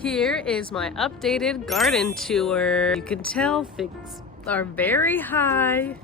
Here is my updated garden tour. You can tell things are very high.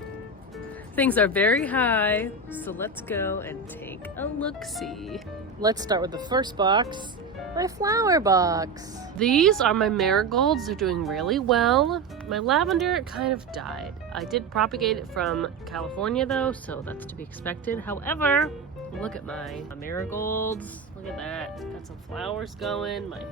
So let's go and take a look-see. Let's start with the first box, my flower box. These are my marigolds. They're doing really well. My lavender kind of died. I did propagate it from California though, so that's to be expected. However, look at my marigolds. Look at that. Got some flowers going. My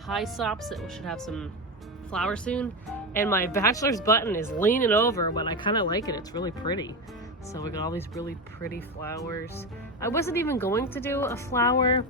hyssopes that should have some flowers soon. And my bachelor's button is leaning over, but I kind of like it. It's really pretty. So we got all these really pretty flowers. I wasn't even going to do a flower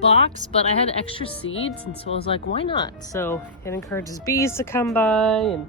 box, but I had extra seeds, and so I was like, why not? So it encourages bees to come by and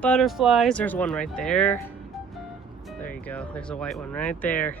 butterflies. There's one right there. There you go. There's a white one right there.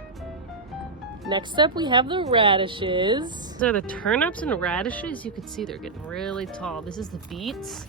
Next up, we have the radishes. So the turnips and radishes, you can see they're getting really tall. This is the beets.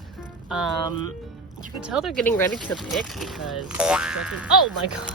You can tell they're getting ready to pick because, oh my gosh.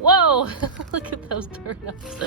Whoa, look at those turnips.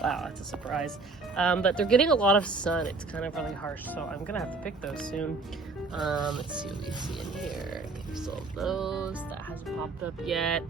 Wow, that's a surprise. But they're getting a lot of sun. It's kind of really harsh, so I'm gonna have to pick those soon. Let's see what we see in here. Okay, so those, that hasn't popped up yet.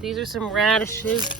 These are some radishes.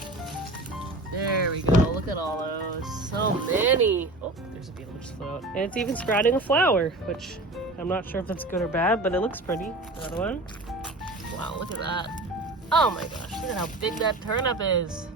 There we go, look at all those. So many. Oh, there's a beetle just flew out. And it's even sprouting a flower, which I'm not sure if that's good or bad, but it looks pretty. Another one. Wow, look at that. Oh my gosh, look at how big that turnip is.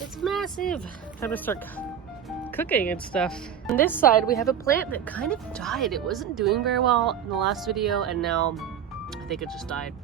It's massive. Time to start cooking and stuff. On this side, we have a plant that kind of died. It wasn't doing very well in the last video, and now I think it just died.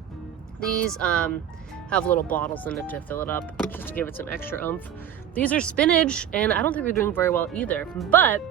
These have little bottles in it to fill it up, just to give it some extra oomph. These are spinach, and I don't think they're doing very well either, but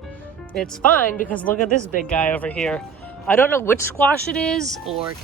it's fine because look at this big guy over here. I don't know which squash it is or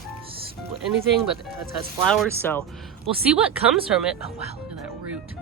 anything, but it has flowers, so we'll see what comes from it. Oh wow, look at that root.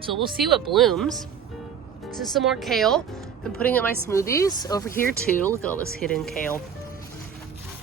So we'll see what blooms. This is some more kale. I'm putting in my smoothies over here too. Look at all this hidden kale.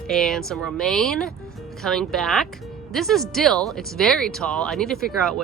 And some romaine coming back. This is dill. It's very tall. I need to figure out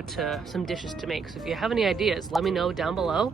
some dishes to make. So if you have any ideas, let me know down below.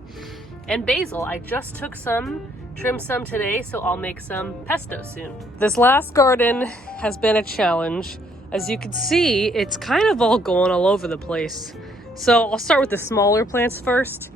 And basil, I just took some, trimmed some today, so I'll make some pesto soon. This last garden has been a challenge. As you can see, it's kind of all going all over the place. So I'll start with the smaller plants first.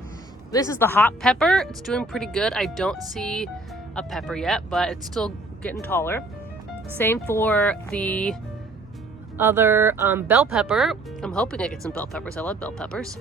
This is the hot pepper. It's doing pretty good. I don't see a pepper yet, but it's still getting taller. Same for the other bell pepper. I'm hoping I get some bell peppers. I love bell peppers.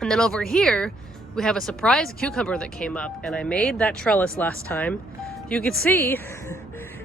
And then over here, we have a surprise cucumber that came up, and I made that trellis last time. You can see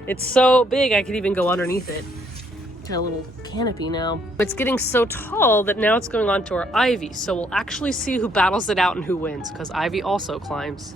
it's so big I could even go underneath it. Got a little canopy now. It's getting so tall that now it's going on to our ivy. So we'll actually see who battles it out and who wins, because ivy also climbs.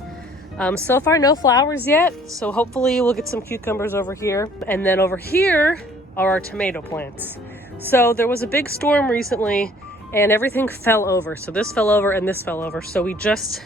So far, no flowers yet. So hopefully we'll get some cucumbers over here. And then over here are our tomato plants. So there was a big storm recently and everything fell over. So this fell over and this fell over. So we just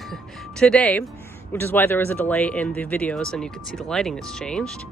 today, which is why there was a delay in the videos and you can see the lighting has changed,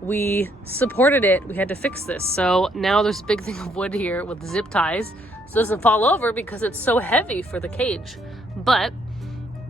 we supported it. We had to fix this. So now there's a big thing of wood here with zip ties so it doesn't fall over because it's so heavy for the cage. But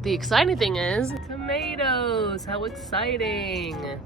the exciting thing is tomatoes. How exciting.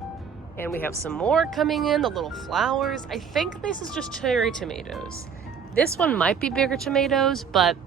And we have some more coming in, the little flowers. I think this is just cherry tomatoes. This one might be bigger tomatoes, but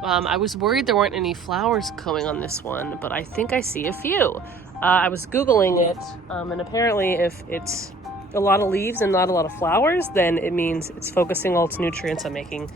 I was worried there weren't any flowers coming on this one, but I think I see a few. I was Googling it, and apparently if it's a lot of leaves and not a lot of flowers, then it means it's focusing all its nutrients on making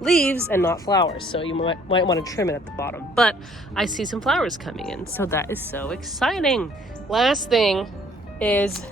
leaves and not flowers. So you might want to trim it at the bottom. But I see some flowers coming in, so that is so exciting. Last thing is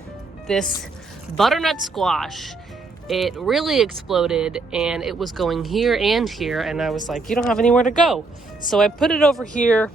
this butternut squash. It really exploded and it was going here and here, and I was like, you don't have anywhere to go. So I put it over here.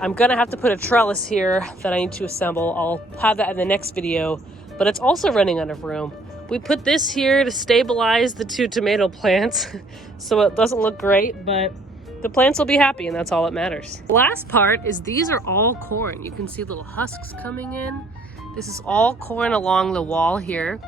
I'm gonna have to put a trellis here that I need to assemble. I'll have that in the next video, but it's also running out of room. We put this here to stabilize the two tomato plants so it doesn't look great, but the plants will be happy and that's all that matters. The last part is these are all corn. You can see little husks coming in. This is all corn along the wall here.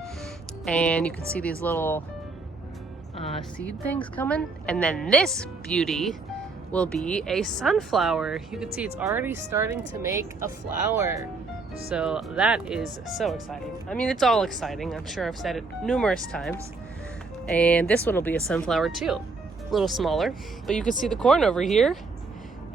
And you can see these little seed things coming. And then this beauty will be a sunflower. You can see it's already starting to make a flower. So that is so exciting. I mean, it's all exciting. I'm sure I've said it numerous times. And this one will be a sunflower too. A little smaller, but you can see the corn over here.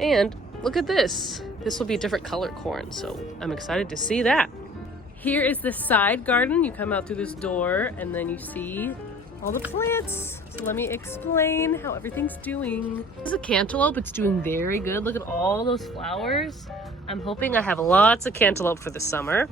And look at this. This will be a different color corn, so I'm excited to see that. Here is the side garden. You come out through this door and then you see all the plants. So let me explain how everything's doing. This is a cantaloupe. It's doing very good. Look at all those flowers. I'm hoping I have lots of cantaloupe for the summer.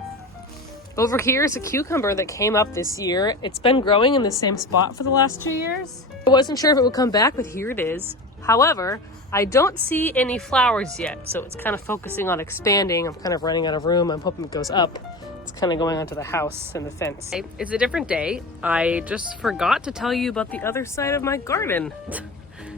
Over here is a cucumber that came up this year. It's been growing in the same spot for the last 2 years. I wasn't sure if it would come back, but here it is. However, I don't see any flowers yet, so it's kind of focusing on expanding. I'm kind of running out of room. I'm hoping it goes up. It's kind of going onto the house and the fence. It's a different day. I just forgot to tell you about the other side of my garden.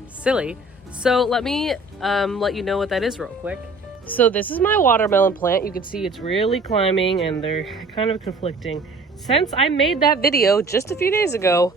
Silly. So let me let you know what that is real quick. So this is my watermelon plant. You can see it's really climbing and they're kind of conflicting. Since I made that video just a few days ago,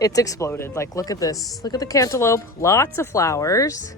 it's exploded. Like, look at this. Look at the cantaloupe. Lots of flowers.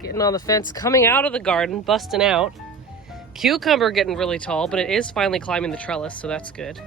Getting on the fence, coming out of the garden, busting out. Cucumber getting really tall, but it is finally climbing the trellis, so that's good.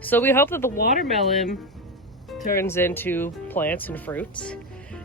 So we hope that the watermelon turns into plants and fruits.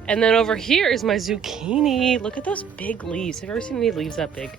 And then over here is my zucchini. Look at those big leaves. Have you ever seen any leaves that big?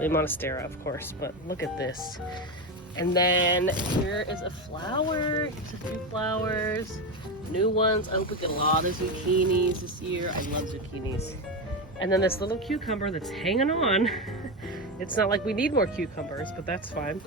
The monstera, of course, but look at this. And then here is a flower. Just a few flowers. New ones. I hope we get a lot of zucchinis this year. I love zucchinis. And then this little cucumber that's hanging on. It's not like we need more cucumbers, but that's fine.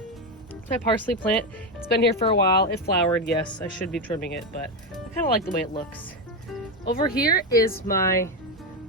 It's my parsley plant. It's been here for a while. It flowered, yes. I should be trimming it, but I kind of like the way it looks. Over here is my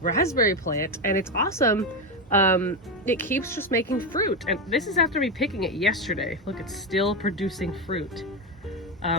raspberry plant, and it's awesome. It keeps just making fruit, and this is after me picking it yesterday. Look, it's still producing fruit.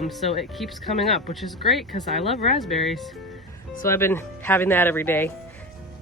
So it keeps coming up, which is great because I love raspberries. So I've been having that every day.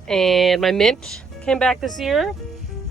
And my mint came back this year.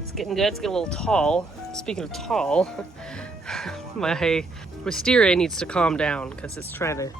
It's getting good. It's getting a little tall. Speaking of tall, my wisteria needs to calm down because it's trying to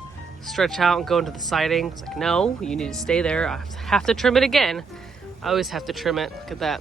stretch out and go into the siding. It's like, no, you need to stay there. I have to trim it again. I always have to trim it. Look at that.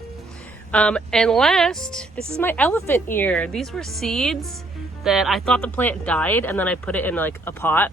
And last, this is my elephant ear. These were seeds that I thought the plant died, and then I put it in like a pot,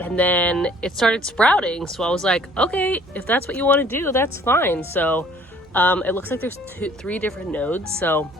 and then it started sprouting. So I was like, okay, if that's what you want to do, that's fine. So it looks like there's 3 different nodes, so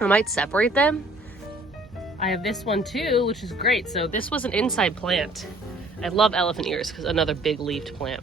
I might separate them. I have this one too, which is great. So this was an inside plant. I love elephant ears because another big leafed plant.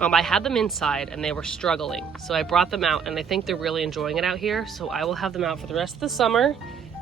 I had them inside and they were struggling. So I brought them out and I think they're really enjoying it out here. So I will have them out for the rest of the summer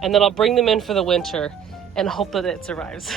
and then I'll bring them in for the winter and hope that it survives.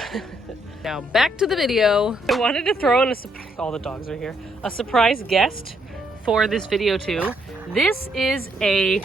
Now back to the video. I wanted to throw in all the dogs are here, a surprise guest for this video too. This is okay,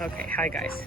hi guys.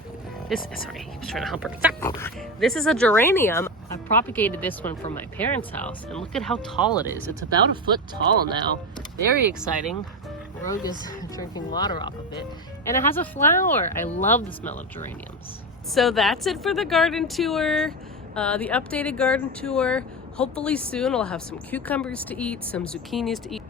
Sorry, he was trying to hump her. Stop. This is a geranium. I propagated this one from my parents' house, and look at how tall it is. It's about 1 foot tall now. Very exciting. Rogue is drinking water off of it, and it has a flower. I love the smell of geraniums. So that's it for the garden tour, the updated garden tour. Hopefully soon I'll have some cucumbers to eat, some zucchinis to eat.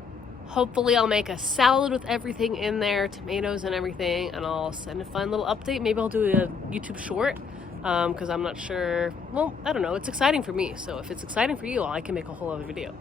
Hopefully I'll make a salad with everything in there, tomatoes and everything, and I'll send a fun little update. Maybe I'll do a YouTube short, because I'm not sure. Well, I don't know. It's exciting for me, so if it's exciting for you, I can make a whole other video.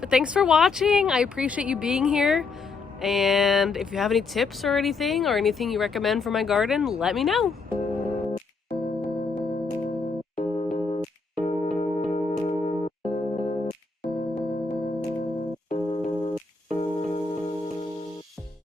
But thanks for watching. I appreciate you being here. And if you have any tips or anything you recommend for my garden, let me know.